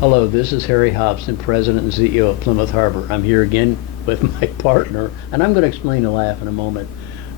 Hello, this is Harry Hobson, President and CEO of Plymouth Harbor. I'm here again with my partner, and I'm going to explain the laugh in a moment.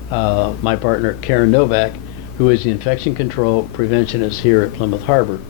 My partner, Karen Novak, who is the infection control preventionist here at Plymouth Harbor.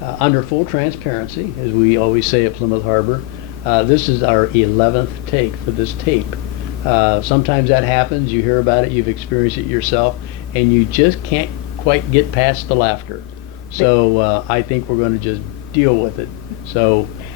Under full transparency, as we always say at Plymouth Harbor, this is our 11th take for this tape. Sometimes that happens, you hear about it, you've experienced it yourself, and you just can't quite get past the laughter. So I think we're going to just deal with it.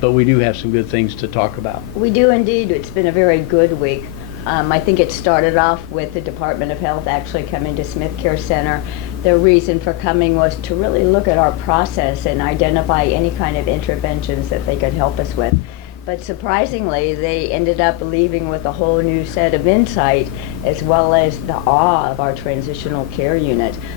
But we do have some good things to talk about. We do indeed. It's been a very good week. I think it started off with the Department of Health actually coming to Smith Care Center. Their reason for coming was to really look at our process and identify any kind of interventions that they could help us with. But surprisingly, they ended up leaving with a whole new set of insight, as well as the awe of our transitional care unit.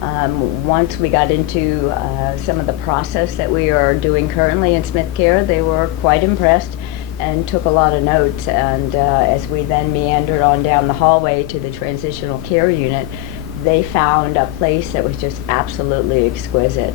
Once we got into some of the process that we are doing currently in Smith Care, they were quite impressed and took a lot of notes. And as we then meandered on down the hallway to the transitional care unit, they found a place that was just absolutely exquisite.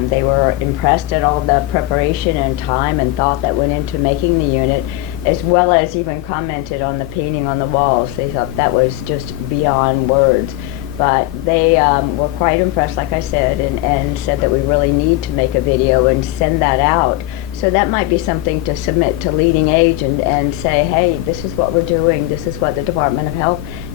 They were impressed at all the preparation and time and thought that went into making the unit, as well as even commented on the painting on the walls. They thought that was just beyond words. But they were quite impressed, like I said, and said that we really need to make a video and send that out. So that might be something to submit to Leading Age and say, hey, this is what we're doing, this is what the Department of Health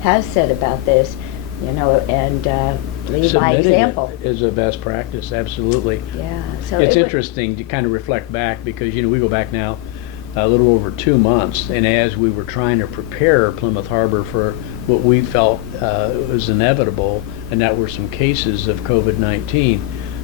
has said about this, you know, and lead by example. It is a best practice, absolutely. Yeah. So it's interesting to kind of reflect back because, you know, we go back now a little over 2 months, and as we were trying to prepare Plymouth Harbor for what we felt was inevitable, and that were some cases of COVID-19,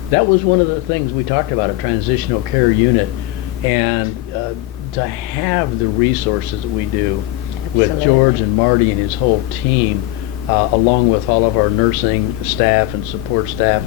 that was one of the things we talked about, a transitional care unit, and to have the resources that we do with George and Marty and his whole team, along with all of our nursing staff and support staff,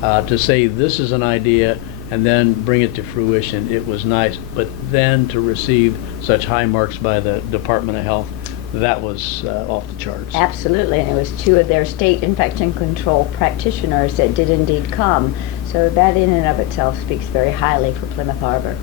to say this is an idea and then bring it to fruition, it was nice. But then to receive such high marks by the Department of Health, that was off the charts. Absolutely, and it was 2 of their state infection control practitioners that did indeed come. So that in and of itself speaks very highly for Plymouth Harbor.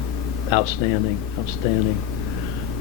Outstanding, outstanding.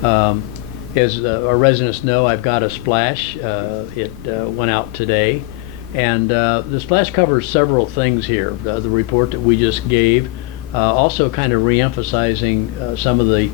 As our residents know, I've got a splash. It went out today, and the splash covers several things here. The report that we just gave, also kind of re-emphasizing some of the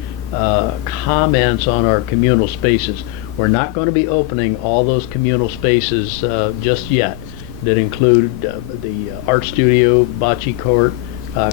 comments on our communal spaces. We're not going to be opening all those communal spaces just yet. That include the art studio, bocce court,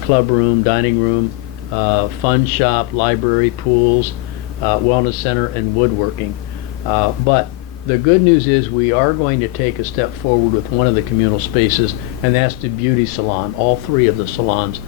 club room, dining room, fun shop, library, pools, wellness center, and woodworking. But the good news is we are going to take a step forward with one of the communal spaces, and that's the beauty salon, all 3 of the salons.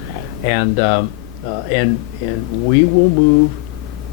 And we will move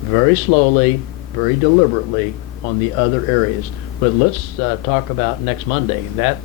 very slowly, very deliberately on the other areas. But let's talk about next Monday. That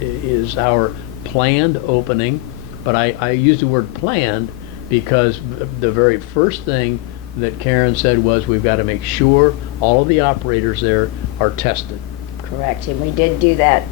is our planned opening, but I use the word planned because the very first thing that Karen said was we've got to make sure all of the operators there are tested. Correct, and we did do that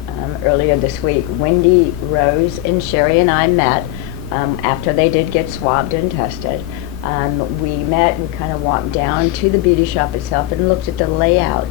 earlier this week. Wendy, Rose, and Sherry and I met after they did get swabbed and tested. We kind of walked down to the beauty shop itself and looked at the layout.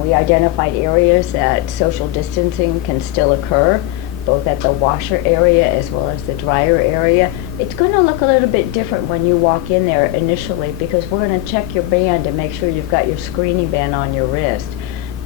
We identified areas that social distancing can still occur, both at the washer area as well as the dryer area. It's going to look a little bit different when you walk in there initially, because we're going to check your band and make sure you've got your screening band on your wrist.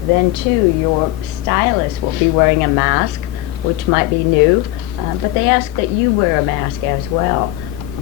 Then too, your stylist will be wearing a mask, which might be new, but they ask that you wear a mask as well.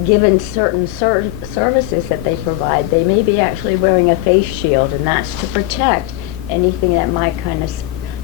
Given certain services that they provide, they may be actually wearing a face shield, and that's to protect anything that might kind of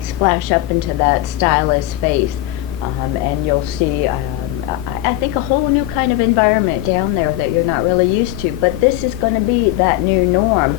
splash up into that stylist's face. And you'll see, I think, a whole new kind of environment down there that you're not really used to. But this is going to be that new norm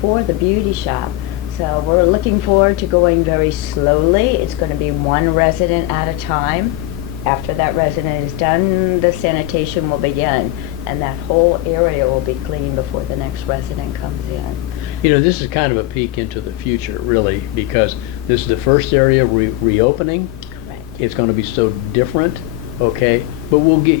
for the beauty shop. So we're looking forward to going very slowly. It's going to be 1 resident at a time. After that resident is done, the sanitation will begin, and that whole area will be clean before the next resident comes in. You know, this is kind of a peek into the future, really, because this is the first area reopening. Correct. It's going to be so different, okay? but we'll get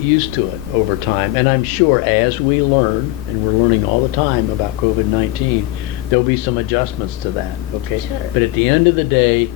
used to it over time. And I'm sure as we learn, and we're learning all the time about COVID-19, there'll be some adjustments to that, okay? Sure. But at the end of the day,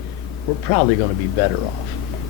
we're probably going to be better off.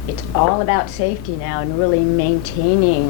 It's all about safety now and really maintaining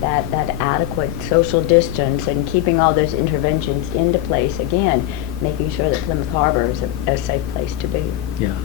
that adequate social distance and keeping all those interventions into place. Again, making sure that Plymouth Harbor is a safe place to be. Yeah.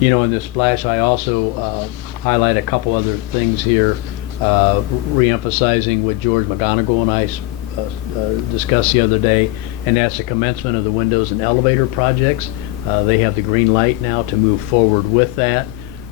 You know, in this splash, I also highlight a couple other things here, re-emphasizing what George McGonigal and I discussed the other day, and that's the commencement of the windows and elevator projects. They have the green light now to move forward with that.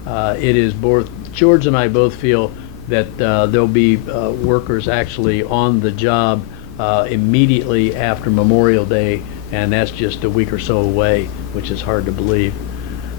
It is both, George and I both feel that there'll be workers actually on the job immediately after Memorial Day, and that's just a week or so away, which is hard to believe.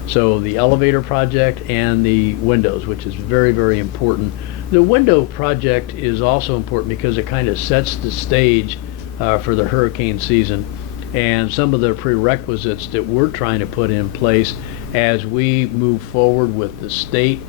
So the elevator project and the windows, which is very, very important. The window project is also important because it kind of sets the stage for the hurricane season, and some of the prerequisites that we're trying to put in place as we move forward with the state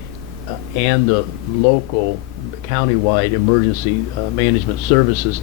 and the local countywide emergency management services,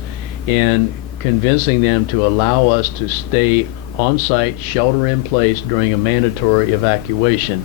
and convincing them to allow us to stay on site, shelter in place during a mandatory evacuation.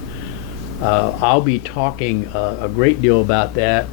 I'll be talking a great deal about that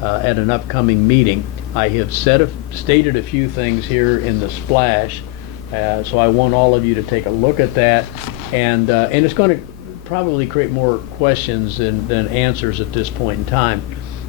at an upcoming meeting. I have stated a few things here in the splash, so I want all of you to take a look at that, and it's going to probably create more questions than answers at this point in time.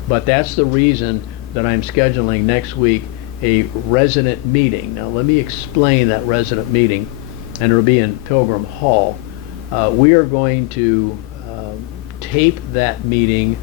But that's the reason that I'm scheduling next week a resident meeting. Now let me explain that resident meeting, and it'll be in Pilgrim Hall. We are going to tape that meeting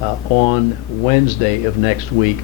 on Wednesday of next week,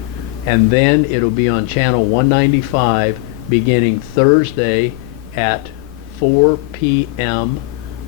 and then it'll be on channel 195 beginning Thursday at 4 p.m.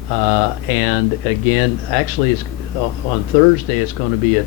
And again, actually, it's on Thursday. It's going to be at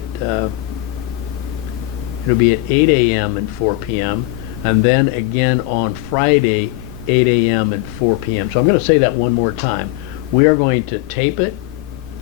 it'll be at 8 a.m. and 4 p.m. and then again on Friday, 8 a.m. and 4 p.m. So I'm going to say that one more time. We are going to tape it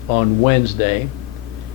on Wednesday,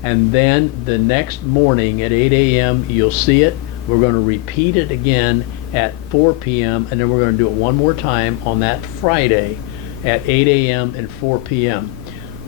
and then the next morning at 8 a.m. you'll see it. We're going to repeat it again at 4 p.m. and then we're going to do it one more time on that Friday at 8 a.m. and 4 p.m.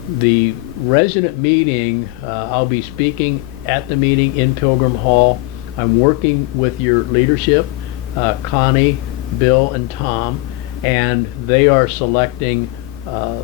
The resident meeting, I'll be speaking at the meeting in Pilgrim Hall. I'm working with your leadership, Connie, Bill, and Tom, and they are selecting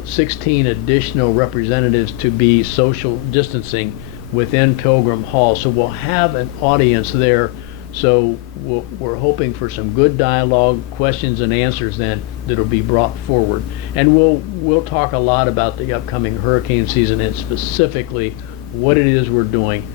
16 additional representatives to be social distancing within Pilgrim Hall. So we'll have an audience there. So we're hoping for some good dialogue, questions and answers then that'll be brought forward. And we'll talk a lot about the upcoming hurricane season and specifically what it is we're doing.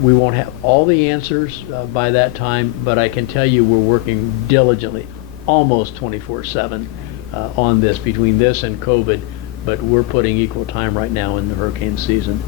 We won't have all the answers by that time, but I can tell you we're working diligently, almost 24/7 on this, between this and COVID, but we're putting equal time right now in the hurricane season.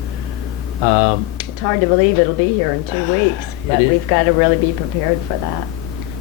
It's hard to believe it'll be here in 2 weeks, but we've got to really be prepared for that.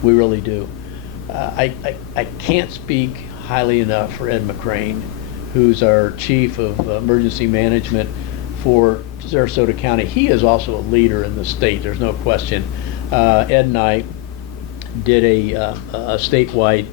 We really do. I can't speak highly enough for Ed McCrane, who's our Chief of Emergency Management for Sarasota County. He is also a leader in the state, there's no question. Ed and I did a statewide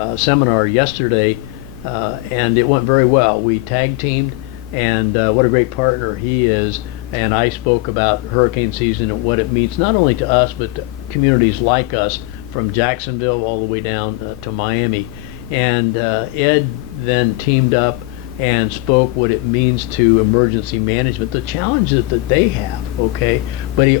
seminar yesterday, and it went very well. We tag teamed, and what a great partner he is. And I spoke about hurricane season and what it means not only to us but to communities like us from Jacksonville all the way down to Miami. And Ed then teamed up and spoke what it means to emergency management, the challenges that they have, okay? But he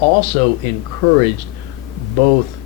also encouraged both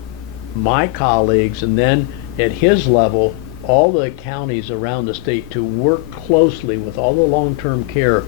my colleagues and then at his level, all the counties around the state to work closely with all the long-term care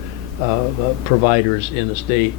providers in the state,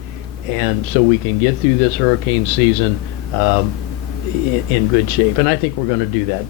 and so we can get through this hurricane season in good shape. And I think we're going to do that.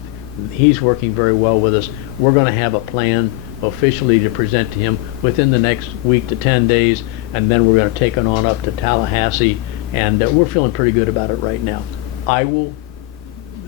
He's working very well with us. We're going to have a plan officially to present to him within the next week to 10 days, and then we're going to take it on up to Tallahassee, and we're feeling pretty good about it right now. I will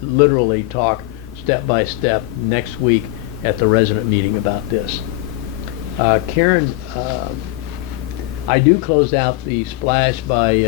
literally talk step by step next week at the resident meeting about this. Karen, I do close out the splash by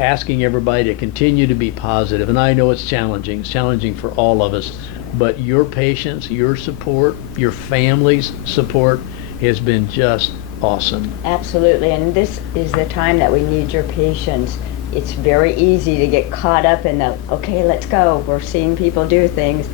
asking everybody to continue to be positive. And I know it's challenging. It's challenging for all of us. But your patience, your support, your family's support has been just awesome. Absolutely, and this is the time that we need your patience. It's very easy to get caught up in the, okay, let's go. We're seeing people do things,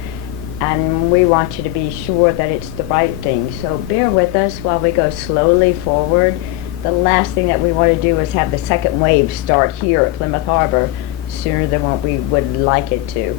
and we want you to be sure that it's the right thing. So bear with us while we go slowly forward. The last thing that we want to do is have the second wave start here at Plymouth Harbor sooner than what we would like it to.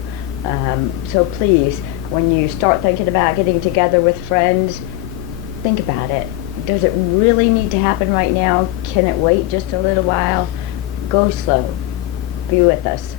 So please, when you start thinking about getting together with friends, think about it. Does it really need to happen right now? Can it wait just a little while? Go slow. Be with us.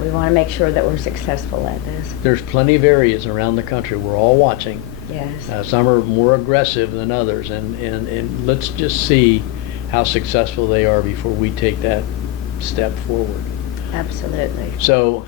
We want to make sure that we're successful at this. There's plenty of areas around the country. We're all watching. Yes. Some are more aggressive than others, and let's just see how successful they are before we take that step forward. Absolutely. So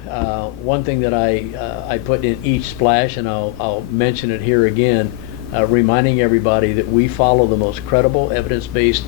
one thing that I put in each splash, and I'll mention it here again, reminding everybody that we follow the most credible, evidence-based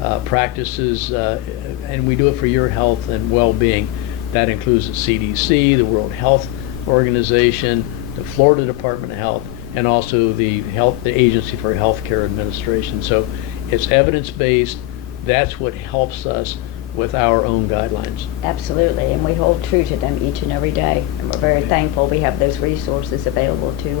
practices, and we do it for your health and well-being. That includes the CDC, the World Health Organization, the Florida Department of Health, and also the Agency for Healthcare Administration. So it's evidence-based. That's what helps us with our own guidelines. Absolutely, and we hold true to them each and every day, and we're very thankful we have those resources available to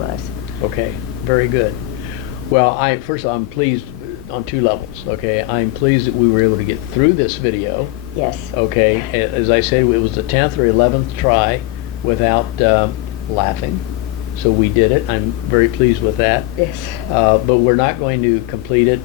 us. Okay, very good. Well, first of all, I'm pleased on two levels. Okay, I'm pleased that we were able to get through this video. Yes. Okay, as I said, it was the 10th or 11th try without laughing. So we did it. I'm very pleased with that. Yes. But we're not going to complete it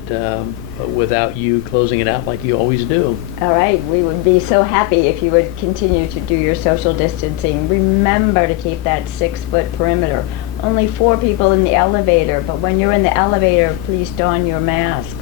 without you closing it out like you always do. All right. We would be so happy if you would continue to do your social distancing. Remember to keep that 6-foot perimeter. Only 4 people in the elevator, but when you're in the elevator, please don your mask.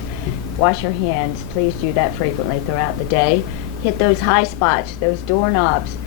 Wash your hands. Please do that frequently throughout the day. Hit those high spots, those doorknobs,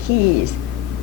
keys,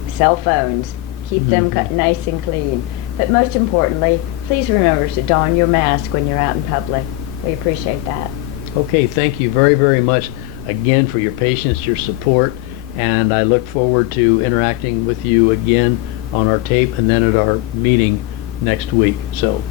cell phones. Keep them nice and clean. But most importantly, please remember to don your mask when you're out in public. We appreciate that. Okay, thank you very, very much again for your patience, your support, and I look forward to interacting with you again on our tape and then at our meeting next week. So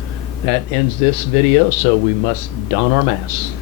that ends this video, so we must don our masks.